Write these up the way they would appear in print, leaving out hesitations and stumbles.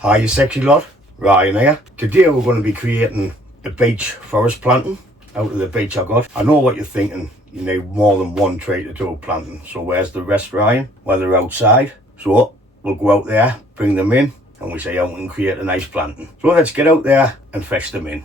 Hi you sexy lot, Ryan here. Today we're going to be creating a beech forest planting out of the beech I got. I know what you're thinking, you need more than one tree to do a planting. So where's the rest, Ryan? Well, they're outside. So we'll go out there, bring them in, and we see how we can create a nice planting. So let's get out there and fetch them in.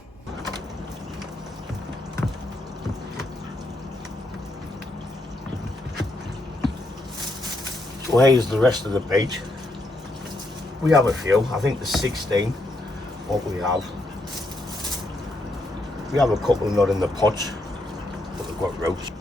So here's the rest of the beech. We have a few, I think there's 16 what we have. We have a couple not in the pots, but they've got roots.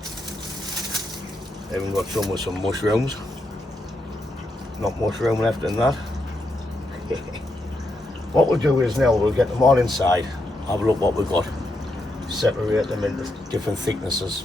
Even got some with some mushrooms. Not much room left in that. What we'll do is now we'll get them all inside, have a look what we've got, separate them into different thicknesses,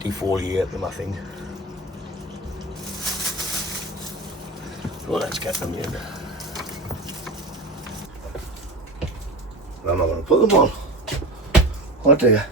defoliate them I think. So let's get them in. I'm not going to put them on. Oh dear.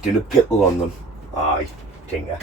Did a pittle on them. Aye, tinker.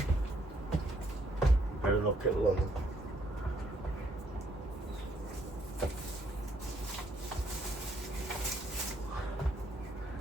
Better not pittle on them.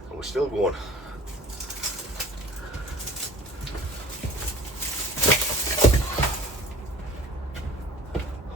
And we're still going.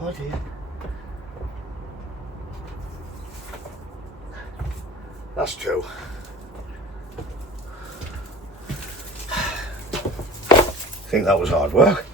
Oh dear. That's true. I think that was hard work.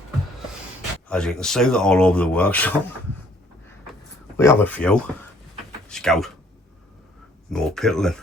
As you can see, they're all over the workshop. We have a few. Scout. No piddling.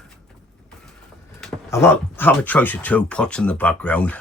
I have a choice of 2 pots in the background,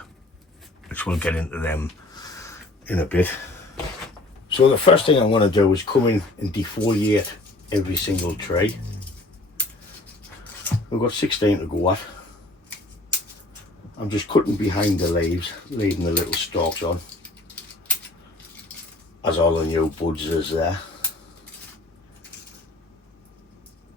which we'll get into them in a bit. So the first thing I'm going to do is come in and defoliate every single tree. We've got 16 to go at. I'm just cutting behind the leaves, leaving the little stalks on, as all the new buds is there.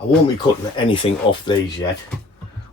I won't be cutting anything off these yet.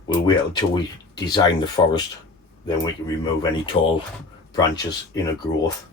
We'll wait until we design the forest, then we can remove any tall branches in a growth.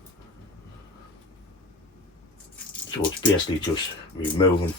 So it's basically just removing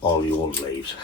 all the old leaves.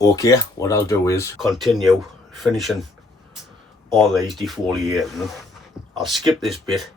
Okay, what I'll do is continue finishing all these, defoliating them. I'll skip this bit,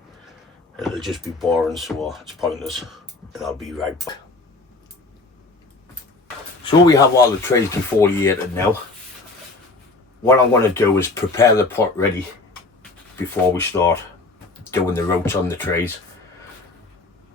it'll just be boring, so it's pointless, and I'll be right back. So we have all the trees defoliated now. What I'm going to do is prepare the pot ready before we start doing the roots on the trees,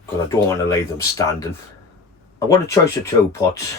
because I don't want to leave them standing. I've got a choice of 2 pots.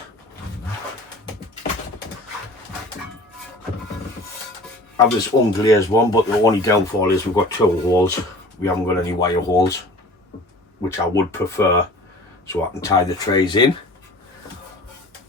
I have this unglazed one, but the only downfall is we've got 2 holes. We haven't got any wire holes, which I would prefer, so I can tie the trays in.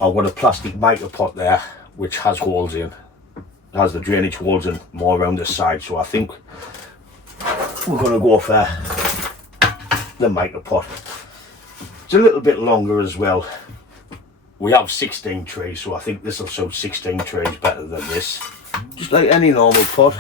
I've got a plastic mica pot there, which has holes in. It has the drainage holes in more around the side, so I think we're going to go for the mica pot. It's a little bit longer as well. We have 16 trees, so I think this will suit 16 trees better than this. Just like any normal pot.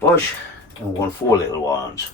Bush, and 1 4 little ones.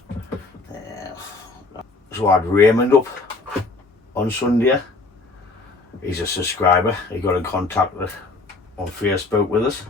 So I had Raymond up on Sunday. He's a subscriber. He got in contact on Facebook with us.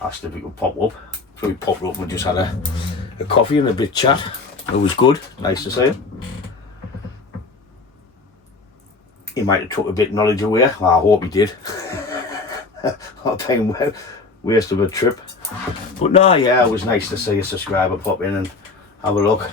Asked if he could pop up. So he popped up and we just had a coffee and a bit chat. It was good. Nice to see him. He might have took a bit of knowledge away. Well, I hope he did. I've been waste of a trip. But no, yeah, it was nice to see a subscriber pop in and have a look.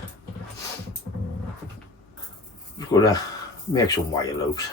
Just gotta make some wire loops.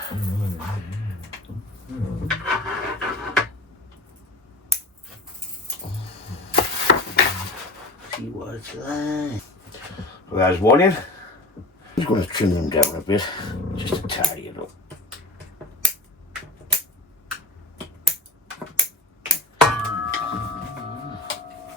See what it's like. So there's one in. I'm just gonna trim them down a bit, just to tidy it up.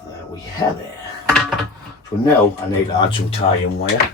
There we have it. So now I need to add some tie-in wire.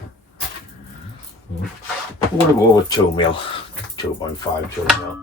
I'm going to go with 2 mil, 2.5, 2 mil.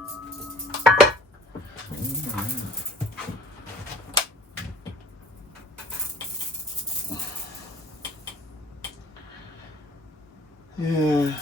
Yeah.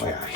Aye, aye.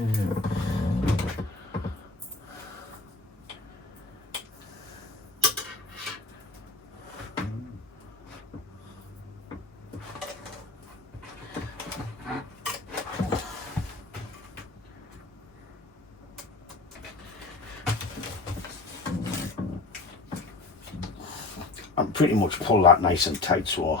I'm pretty much pull that nice and tight, so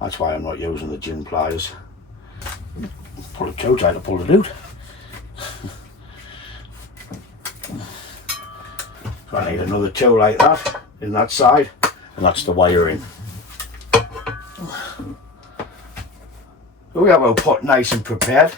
that's why I'm not using the gin pliers. Pull it too tight to pull it out. So I need another 2 like that in that side, and that's the wiring. So we have our pot nice and prepared.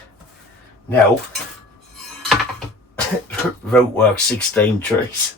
Now, route work 16 trees.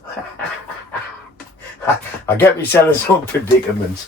I get myself in some predicaments.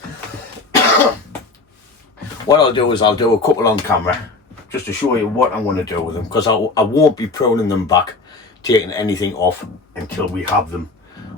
What I'll do is I'll do a couple on camera just to show you what I'm going to do with them, because I won't be pruning them back, taking anything off until we have them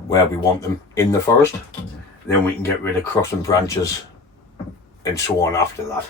where we want them in the forest. Then we can get rid of crossing branches and so on after that.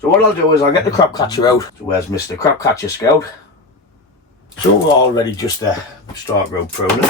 So what I'll do is I'll get the crab catcher out. So where's Mr. Crab Catcher Scout? So we're all ready just to start road pruning.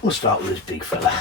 We'll start with this big fella.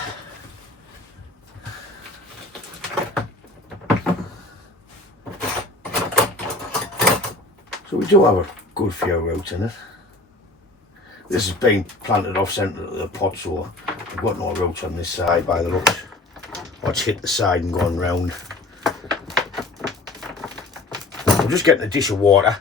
So we do have a good few roots in it. This has been planted off centre of the pot, so we've got no roots on this side by the looks. Watch hit the side and gone round. I'm just getting a dish of water.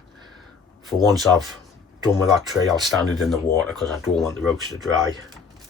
For once I've done with that tree, I'll stand it in the water because I don't want the roots to dry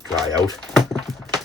out,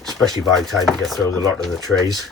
especially by the time you get through the lot of the trees.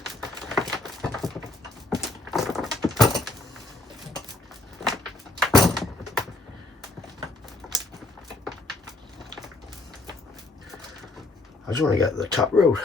I just want to get the top root.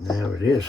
There it is.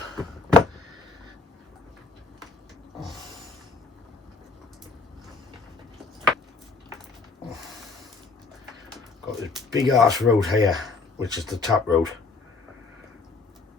Got this big arse root here, which is the top root,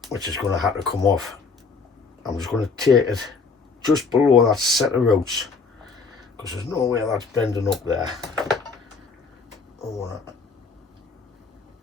which is going to have to come off. I'm just going to take it just below that set of roots, because there's no way that's bending up there. I want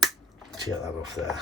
to take that off there.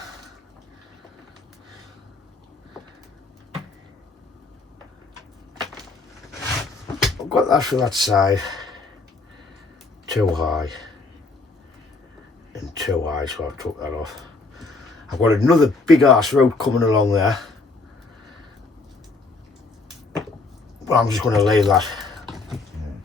I've got that for that side, too high and too high, so I've took that off. I've got another big arse root coming along there, but I'm just going to lay that,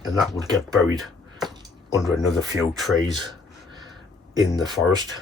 and that would get buried under another few trees in the forest,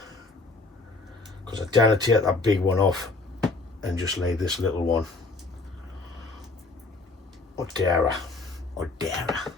because I dare to take that big one off and just lay this little one. Or dare I? Or dare I?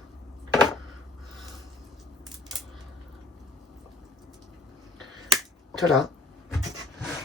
Ta-da!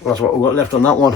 Well, that's what we've got left on that one.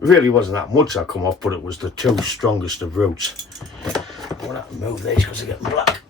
It really wasn't that much that come off, but it was the 2 strongest of roots. I'm going to have to move these because they're getting black.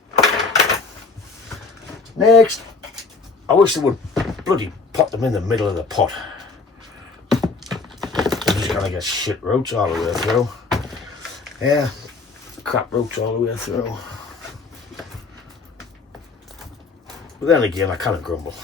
Next, I wish they would bloody put them in the middle of the pot. I'm just going to get shit roots all the way through. Yeah, crap roots all the way through. But then again, I can't grumble.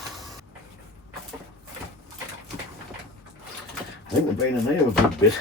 I think we've been in here a good bit.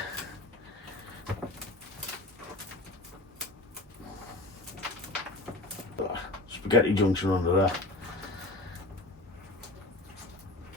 Spaghetti junction under there.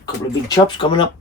Couple of big chops coming up.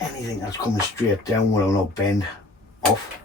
Anything that's coming straight down will not bend off,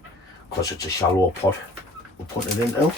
because it's a shallow pot we're putting it into.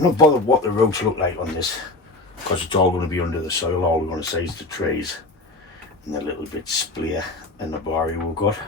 I'm not bothered what the roots look like on this, because it's all going to be under the soil. All we're going to see is the trees and the little bit splay and the barrier we've got.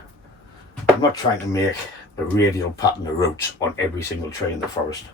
I'm not trying to make a radial pattern of roots on every single tree in the forest.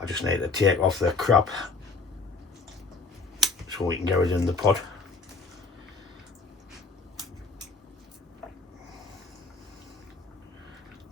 I just need to take off the crap so we can get it in the pot.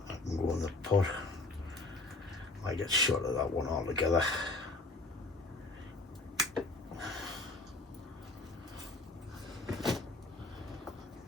I can go in the pot. Might get shot of that one altogether.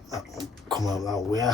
That one come out that way.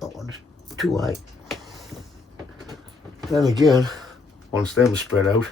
That one's too high. Then again, once them spread out,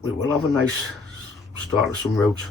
we will have a nice start of some roots.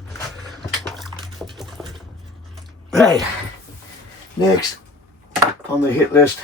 Right, next on the hit list,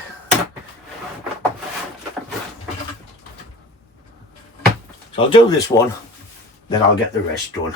so I'll do this one, then I'll get the rest done.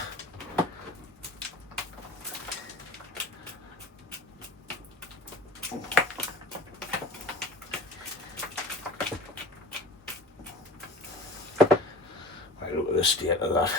Right, look at the state of that.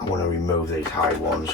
I want to remove these high ones.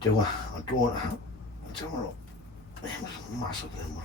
Do I don't want to. Massive one.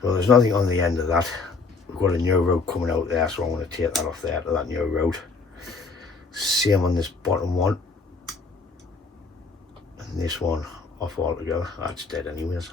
So there's nothing on the end of that. We've got a new road coming out there, so I want to take that off there to that new road. Same on this bottom one. And this one off altogether. That's dead anyways.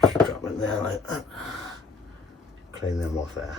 Just drop it there like that. Clean them off there.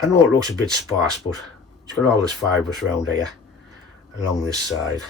I know it looks a bit sparse, but it's got all this fibrous round here along this side.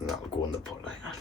And that'll go in the pot like that.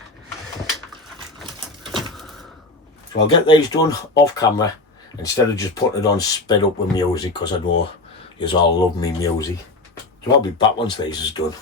So I'll get these done off camera instead of just putting it on sped up with music, because I know you all love me music. So I'll be back once these is done.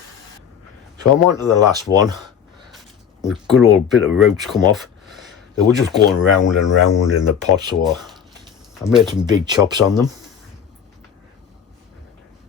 So I'm on to the last one. A good old bit of roots come off. They were just going round and round in the pot, so I made some big chops on them,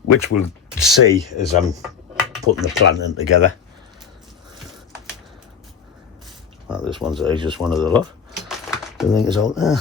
which we'll see as I'm putting the planting together. Well, this one's just one of the lot. I think it's out there.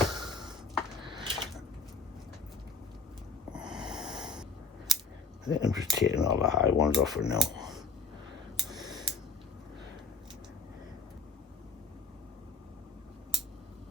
I think I'm just taking all the high ones off for now.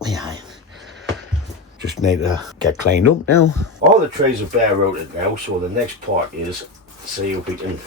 Yeah, just need to get cleaned up now. All the trees are bare rooted now, so the next part is see if we can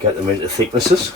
get them into thicknesses.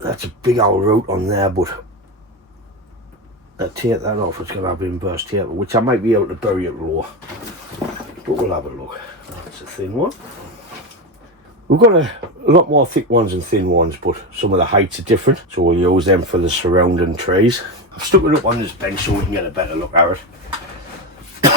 That's a big old root on there, but I'll take that off. It's going to have been burst here, which I might be able to bury it raw, but we'll have a look. That's a thin one. We've got a lot more thick ones and thin ones, but some of the heights are different, so we'll use them for the surrounding trees. I've stuck it up on this bench so we can get a better look at it. So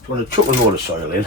I'm going to chuck a load of soil in.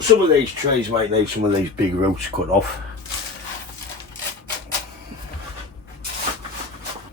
Some of these trees might need some of these big roots cut off.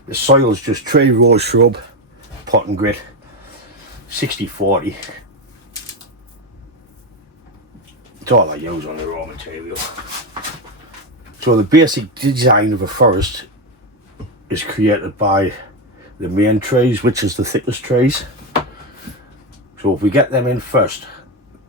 The soil's just tree, rose, shrub, pot and grit, 60-40. It's all I use on the raw material. So the basic design of a forest is created by the main trees, which is the thickest trees. So if we get them in first,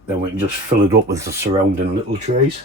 then we can just fill it up with the surrounding little trees.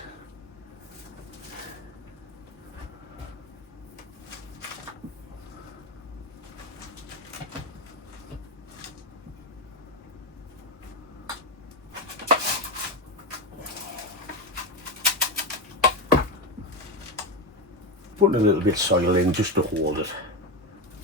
Putting a little bit of soil in just to hold it.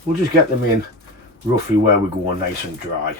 We'll just get them in roughly where we're going, nice and dry.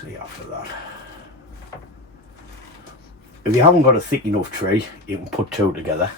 See after that. If you haven't got a thick enough tree, you can put two together.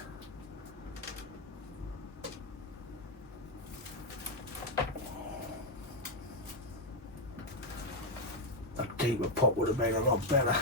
That deeper pot would have been a lot better.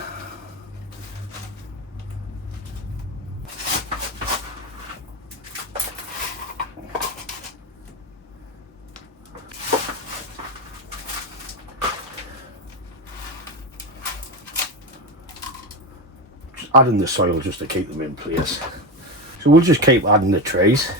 Just adding the soil just to keep them in place. So we'll just keep adding the trays.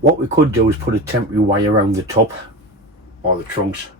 What we could do is put a temporary wire around the top or the trunks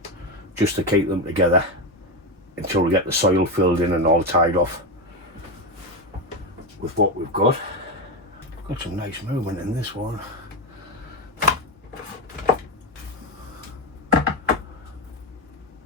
just to keep them together until we get the soil filled in and all tied off. With what we've got some nice movement in this one.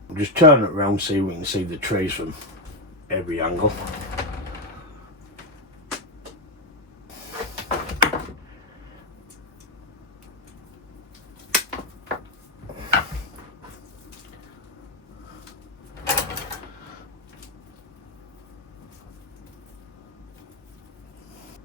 We'll just turn it around so we can see the trays from every angle.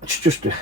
It's just to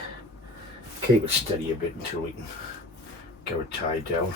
keep it steady a bit until we can get it tied down.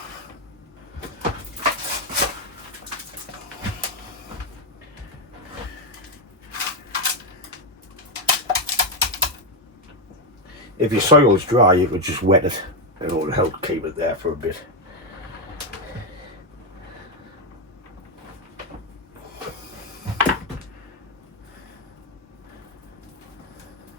If your soil's dry, you could just wet it and it will help keep it there for a bit.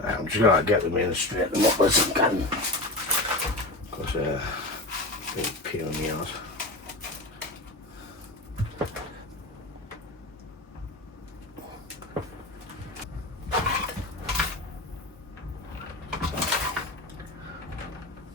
I'm just going to get them in and straighten them up as I can, because it's been peeling me out.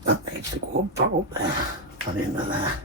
That needs to go back up there and into there.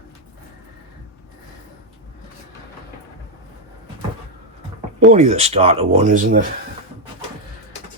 Only the starter one, isn't it?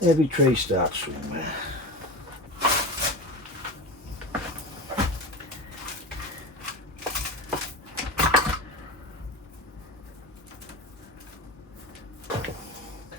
Every tree starts somewhere.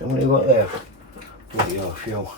How many got there? Bloody hell, few.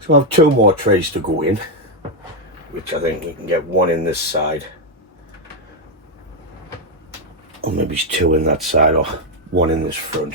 So I have 2 more trays to go in, which I think we can get 1 in this side, or maybe it's 2 in that side, or 1 in this front.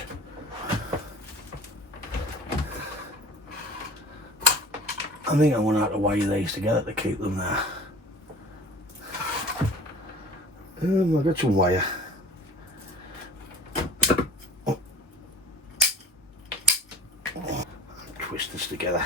I think I want to have to wire these together to keep them there. I've got some wire. Twist this together.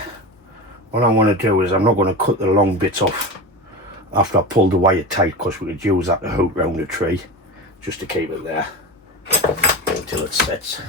What I want to do is I'm not going to cut the long bits off after I pull the wire tight, because we could use that to hook round the tree just to keep it there until it sets.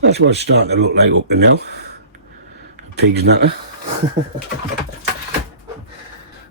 That's what it's starting to look like up to now. A pig's natter.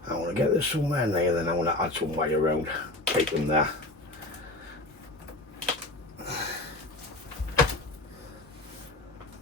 I want to get this somewhere in there, then I want to add some wire around, keep them there.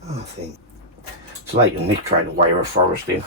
I think it's like Nick trying to wire a forest in.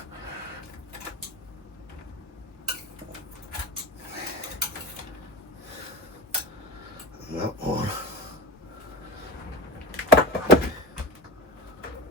And that one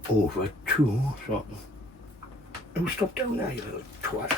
over 2. So, oh, stop down there, you little twat.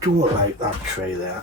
Don't like that tray there.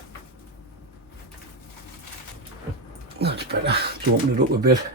That's better. Just open it up a bit.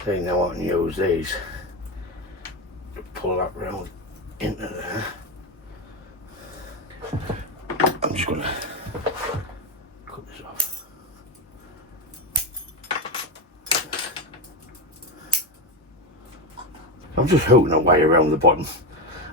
Okay, now I can use these to pull that round into there. I'm just going to cut this off. I'm just hooking a wire around the bottom.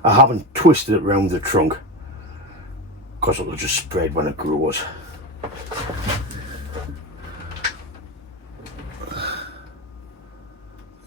I haven't twisted it around the trunk because it'll just spread when it grows.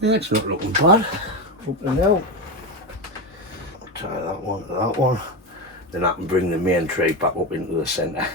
Yeah, it's not looking bad. Up and down. Tie that one to that one. Then I can bring the main tray back up into the centre.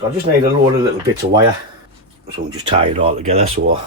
So I just need a load of little bits of wire, so we'll just tie it all together. So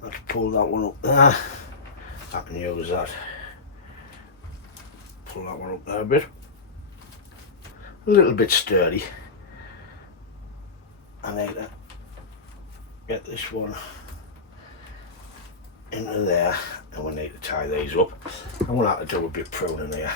let's pull that one up there. I can use that. Pull that one up there a bit. A little bit sturdy. I need to get this one into there, and we need to tie these up. I'm going to have to do a bit of pruning here.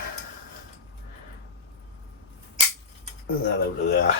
And that out of there.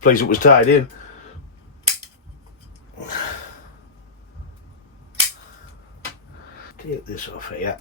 Place it was tied in. Take this off here.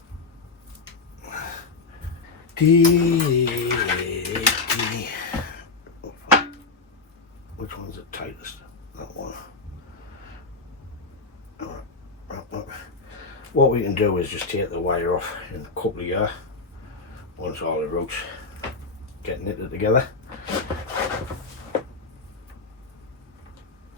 Which one's the tightest? That one. Alright. What we can do is just take the wire off in a couple of here once all the ropes get knitted together.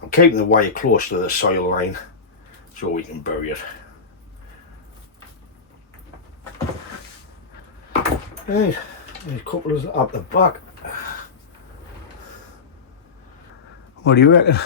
I'm keeping the wire close to the soil line so we can bury it. Right, there's a couple of up the back. What do you reckon?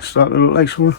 Starting to look like someone.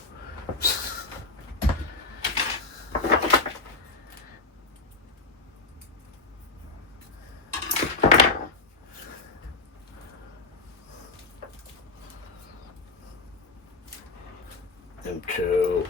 Them two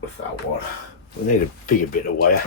with that one. We need a bigger bit of wire.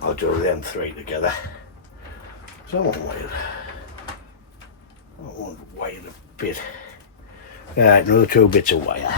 I'll do them three together. So I want wire a bit. Right, another 2 bits of wire.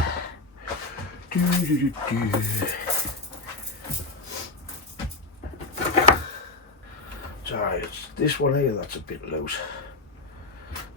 Sorry, it's this one here that's a bit loose.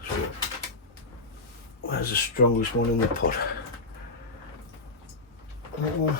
So where's the strongest one in the pot? That one.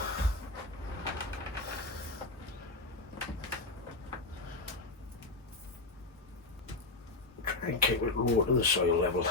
Try and keep it low to the soil level.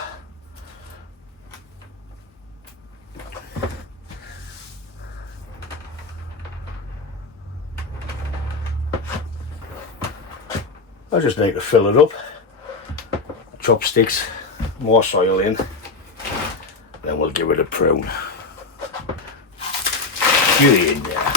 I just need to fill it up. Chopsticks, more soil in, then we'll give it a prune. Get in there.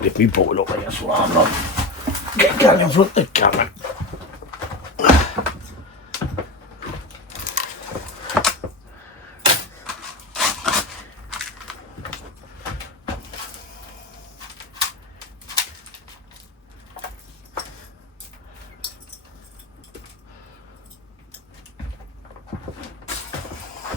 Lift me bucket up here so I'm not getting down in front of the camera.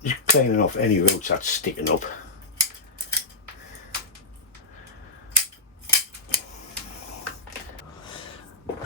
Just cleaning off any roots that's sticking up.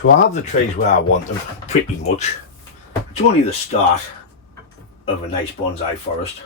So I have the trees where I want them pretty much. It's only the start of a nice bonsai forest.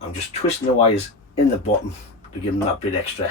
I'm just twisting the wires in the bottom to give them that bit extra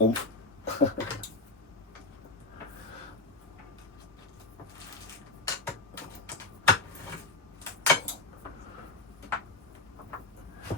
oomph.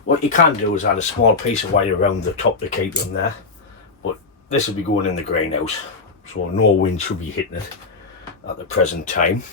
What you can do is add a small piece of wire around the top to keep them there, but this will be going in the greenhouse, so no wind should be hitting it at the present time.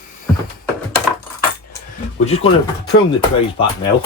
We're just going to prune the trees back now.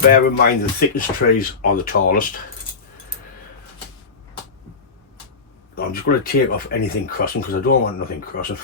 Bear in mind the thickest trees are the tallest. I'm just going to take off anything crossing because I don't want nothing crossing.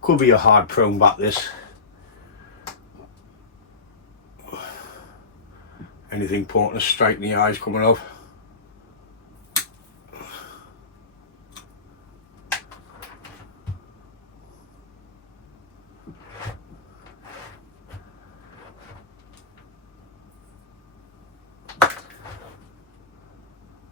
Could be a hard prune back this. Anything pointing straight in the eyes coming up.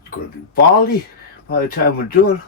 It's going to be baldy by the time we're done.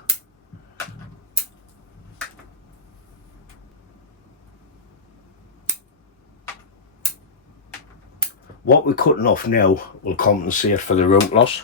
What we're cutting off now will compensate for the root loss.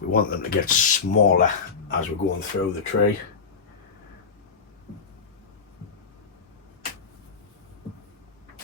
We want them to get smaller as we're going through the tree.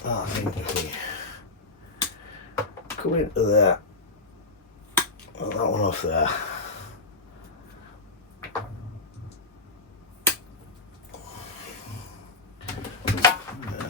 I think if we go into there, well, that one off there.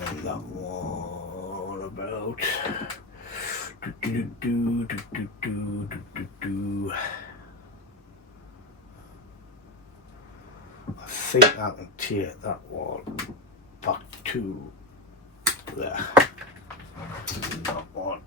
And that one about I think I can take that one back to there. That one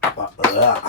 back to that.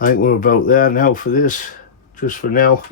I think we're about there now for this, just for now.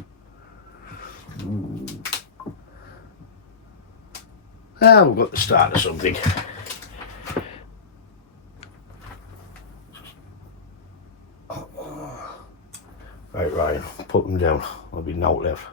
Ah, we've got the start of something. Right, Ryan, put them down. There'll be no left.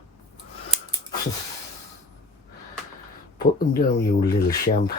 Put them down, you little champ.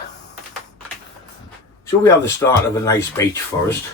So we have the start of a nice beech forest.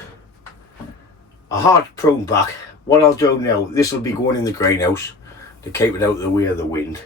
A hard prune back. What I'll do now, this will be going in the greenhouse to keep it out of the way of the wind.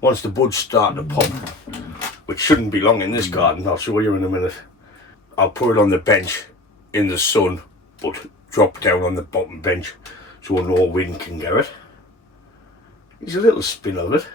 Once the buds start to pop, which shouldn't be long in this garden, I'll show you in a minute, I'll put it on the bench in the sun, but drop down on the bottom bench so no wind can get it. There's a little spin of it.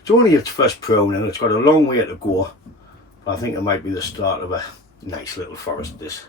It's only its first pruning, it's got a long way to go, but I think it might be the start of a nice little forest, this.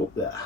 Up there.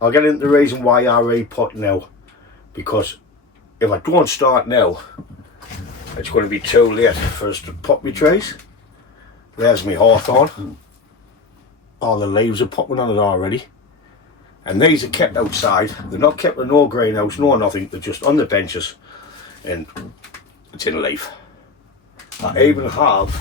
I'll get into the reason why I repot now, because if I don't start now, it's going to be too late for us to pop my trees. There's my hawthorn. All the leaves are popping on it already. And these are kept outside. They're not kept in no greenhouse, no nothing. They're just on the benches. And it's in a leaf. I even have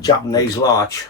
Japanese larch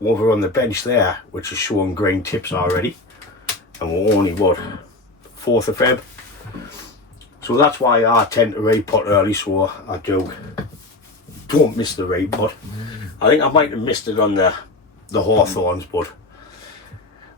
over on the bench there, which is showing green tips already. And we're only, what, 4th of Feb? So that's why I tend to repot early, so I don't miss the repot. I think I might have missed it on the hawthorns, but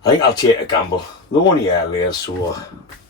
I think I'll take a gamble. They're only earlier, so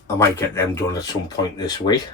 I might get them done at some point this week.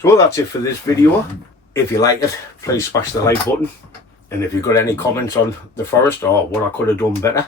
So that's it for this video. If you like it, please smash the like button. And if you've got any comments on the forest or what I could have done better,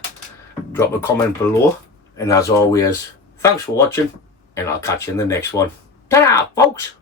drop a comment below. And as always, thanks for watching, and I'll catch you in the next one. Ta-da, folks!